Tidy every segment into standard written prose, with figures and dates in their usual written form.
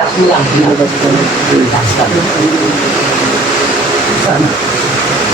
Relax mo lang. Relax ka.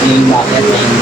Yung bakit na yung...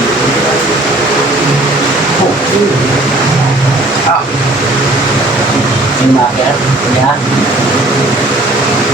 Yung bakit. Yan.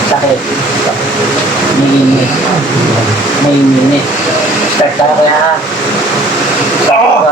Sakit. May minute. Start tayo kaya.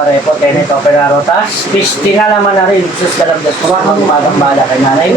Report kayo nito Opera Rotas. Tinalaman na rin. Sus Galambdas ko. Mga umagang bala kay nanay.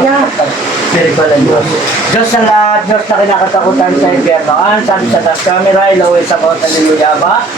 Miracle and Diyos. Diyos sa lahat. Diyos na kinakatakutan sa impyerno. Sabi sa taas camera. Ilawin sa bawat hallelujah ba?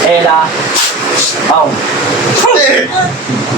Ela. Oh.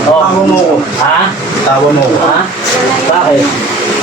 Oh. Tawa mo ko. Ha? Tawa mo ko. Ha? Bakit?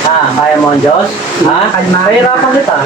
Ha? Kaya mo ang Diyos? Ha? Pahirapan kita.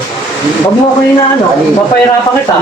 Huwag mo ko yung ano. Papahirapan kita.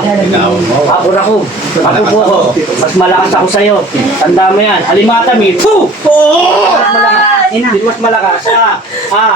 Ako na ko. Ako po ako. Mas malakas ako sa'yo. Tanda mo yan. Alimata mi. Fu! Mas malakas. Mas malakas. Ha?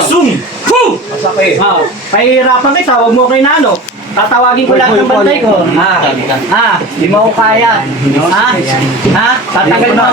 Zoom! Fu! Masakit. Ha? Pahirapan kita. Huwag mo ko yung ano. Tatawagin ko lahat ng bantay ko. Ha? Di mo ko kaya. Ha? Ha? Tatanggal mo.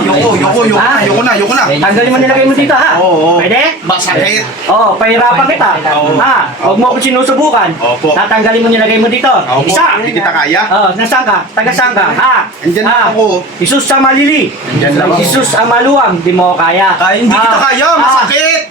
Yoko na. Tanggalin mo nilagay mo dito, ha? Oo. Pwede? Masakit. Oo, pahirapan kita. Oo. Ha? Huwag mo ko sinusubukan. Opo. Tatanggalin mo nilagay mo dito. Opo. Isa. Hindi kita kaya. Nasaan ka? Taga saan ka? Ha? Andyan lang ako. Isus sa malili. Andyan lang ako. Isus sa maluwang. Di mo ko kaya. Hindi kita kaya. Masakit.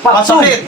Paktum. Masakit.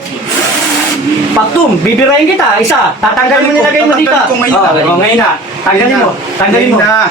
Paktum. Bibirayin kita. Isa. Tatanggalin mo nilagay mo dito. Tatanggalin ko ngayon. Ngayon na. Tanggalin mo. Tanggalin mo. Ngayon na.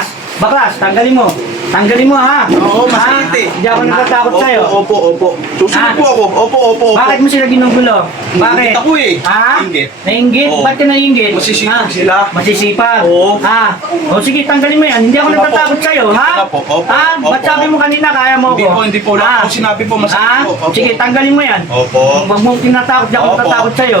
Baklas. Tanggalin mo. Tanggalin mo, ha? Oo, masakit eh. Hindi ako natatakot sa'yo. Opo. Susunod po ako. Opo. Bakit mo sila ginugulo? Bakit? Nainggit ako eh. Ha? Nainggit. Nainggit? Oo. Ba't ka nainggit? Masisipag Ha? sila. Masisipag? Oo. Ha? O sige, tanggalin mo yan. Hindi ako Ito na po. natatakot sa'yo, ha? Ito na po. Opo. Ha? Ba't Opo. sabi mo kanina kaya mo ko? Hindi po. Wala po sinabi po. Masakit po. Opo. Sige, tanggalin mo yan. Opo. Huwag mong tinatakot. Di ako Opo. natatakot sa'yo.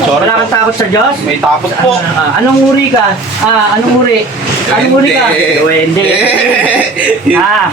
Sorry Wala po. kang takot sa Diyos? May takot po. Anong uri ka? Anong uri? Anong uri ka? Duwende.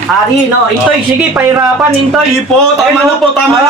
Ari, no. Intoy, sige, pahirapan, Intoy. Hindi po, tama na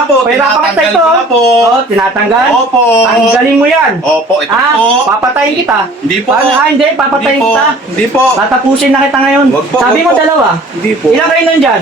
po. Pahirapan kita Tinatanggal ito. ko na po. Tinatanggal? Opo. Tanggalin mo yan. Opo, ito po. Papatayin kita. Hindi po. Hindi, papatayin Hindi po. kita. Hindi po. Tatapusin na kita ngayon. Wag po, Sabi wag mo po. dalawa. Hindi po. Ilan kayo nandyan?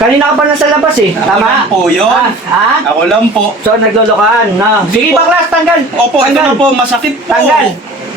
Kanina ka pa nasa labas eh. Ako Tama? lang po yun. Ha? Ako lang po. So, naglolokohan. No. Sige, po. baklas, tanggal. Opo, ito Tanggal. na po. Masakit po. Tanggal.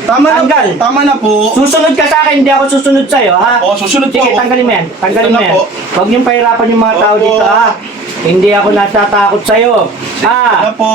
Tanggal. Tama na po. Susunod ka sa akin, hindi ako susunod sa'yo, ha? Oo, susunod po Sige, ako. tanggalin mo yan. Tanggalin Ito mo na yan. po. Huwag niyong pahirapan yung mga tao Opo. dito, ha? Hindi ako natatakot sa'yo. Ito na po.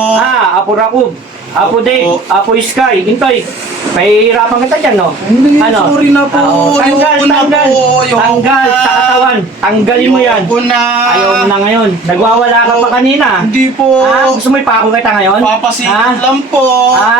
Apo Rakub, Apo Dave, Opo. Apo Sky, Intoy. Pahihirapan kita dyan, no? Hindi, sorry na po. Tanggal, Ayoko na tanggal. po. Ayoko Tanggal na. sa katawan. Tanggalin mo yan. Ayoko na. Ayaw mo na ngayon. Nagwawala ka pa kanina. Hindi po. Gusto mo ipako kita ngayon? Papasikat lang po.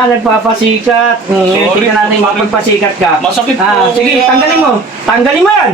Nagpapasikat. Sorry Tingnan natin po, mapagpasikat ka. Masakit po, Sige, kuya. tanggalin mo. Tanggalin mo yan.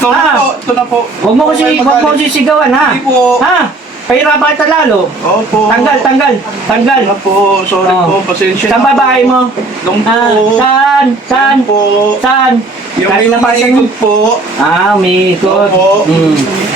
Ito na po. Huwag mo ko sisigawan, ha? Hindi po. Pahirapan kita lalo. Opo. Tanggal. Ano po, sorry po, pasensya Saan na babae mo? Doon po. Saan? Doon po. Saan? Yung Kanina pa umiikot po. umiikot. Opo.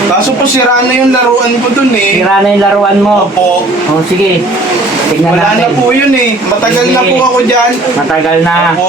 Kaso po sira na yung laruan ko dun eh. Sira na yung laruan mo. Opo. Sige. Tignan Wala natin. na po yun eh. Matagal na Sige. po ako dyan. Matagal na. Opo.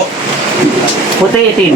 Puti, itim.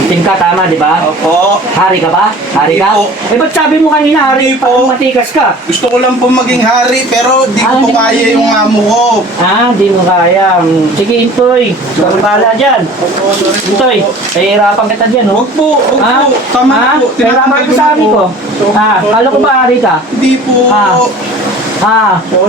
Itim ka, tama, di ba? Opo. Hari ka ba? Hari Hindi ka? po. Ba't sabi mo kanina, hari Hindi pa, po. matikas ka? Gusto ko lang po maging hari pero di ko po Hindi kaya mo yung amo ko. Di mo kaya. Sige, Intoy. Sorry pala dyan. Opo, sorry po. Intoy, pahirapan kita dyan, no? Huwag po, huwag po. Tama na po. Pahirapan ko sabi ko. Kala ko ba hari ka? Hindi po.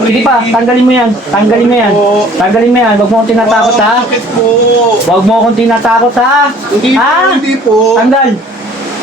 Sige pa, tanggalin mo yan. Tanggalin mo yan. Tanggalin mo yan. Huwag mo akong tinatakot, ha? Sakit po. Huwag mo akong tinatakot, ha? Hindi po. Tanggal.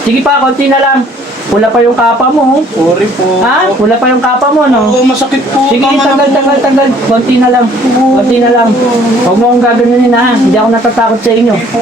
Sige pa, konti na lang. Pula pa yung kapa mo. Sorry po. Pula pa yung kapa mo, no? Oo, masakit po. Sige, Tama na tanggal. po. Konti na lang. Konti na lang. Huwag mo akong gaganunin, ha? Hindi ako natatakot sa inyo. Hindi po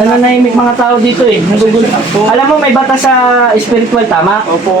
Nananahimik mga tao dito, eh. Nagugulo. Alam mo, may batas sa spiritual, tama? Opo.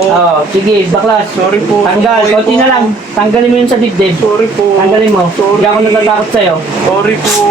Sige, baklas. Sorry po. Tanggal, Sorry konti po. na lang. Tanggalin mo yun sa dibdib. Sorry po. Tanggalin mo. Sorry. Hindi ako natatakot sa'yo. Sorry po.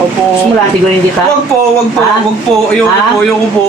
Opo. Gusto mo lang tigurin kita? Wag po. Ha? Wag po. Ayoko po.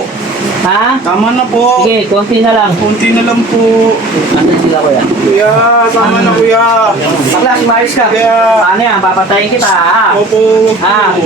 Tama na po. Sige, konti na lang. Kunti na lang po. Ano sila, kuya? Kuya, tama na kuya. Baklas, umayos ka. Kuya. Paano yan? Papatayin kita, ha? Opo, wag po.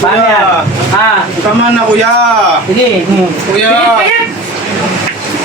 Paano yan? Tama na kuya. Sige. Kuya. Pigit!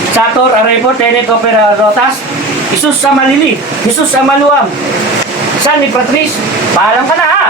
Sator, Arepo, Tenet, Opera, Rotas. Isus sa Malili. Isus sa Maluwang. San ni Patrice, paalam ka na ha!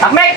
Akmek!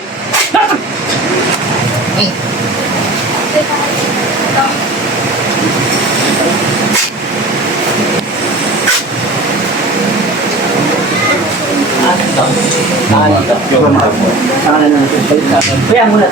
Kaya muna.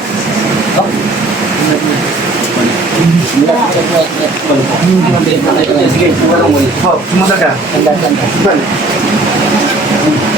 Sige, Sumunta ka.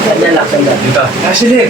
sandal lang, sandal. Sige.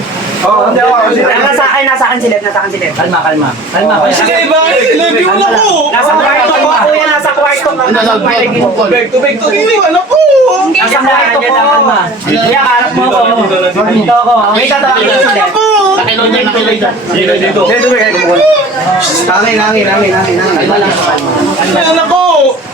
Oo, hindi ako. Nasa akin silip. Kalma. Kalma. Sige, bakit? Sinabi mo na ko. Nasa kwarto ko, kuya, nasa kwarto ko. Tubig. Iniwan ako. Nasa kwarto ko. Kaya kalap mo ako. Dito ako. May tatawagin ko silip. Hangin. Kalma lang. Kalma. Ayan ako.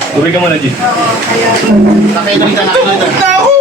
Tubig ka muna, G. Tubig na ako.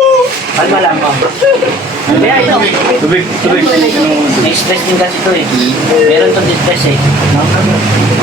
Kalma lang. Kaya ito. Tubig. May stress din kasi ito eh. Meron itong distress eh.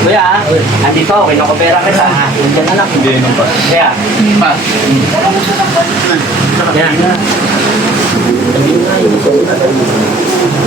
Kuya, andito ako. Kinokopera kita ha. Nandiyan na lang. Hindi naman pa. Kaya. Kaya.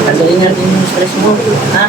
Tanggalin natin yung stress mo. Ha?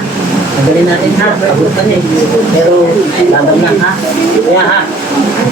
Tanggalin natin ha. Pagod ka na eh. Pero, laban lang ha. Kaya ha.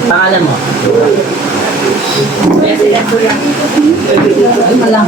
Pangalan mo. Kaya sila kuya. Ano ka lang?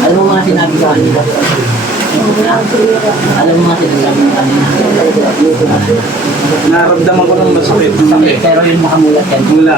Alam mo mga sinabi ko kanina. Alam mo mga sinasabi ko kanina. Naramdaman ko ng masakit. Pero yung makamulat yan. Wala.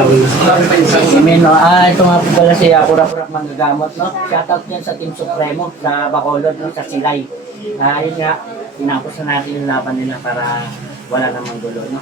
Amen, no? Ito nga po pala si Pura-Purak Manggagamot, no? Shoutout yan sa Team Supremo, sa Bacolod, no? Sa Silay. Yun nga, tinapos na natin yung laban nila para wala namang gulo, no?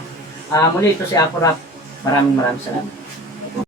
Muli ito si Apurap. Maraming salamat.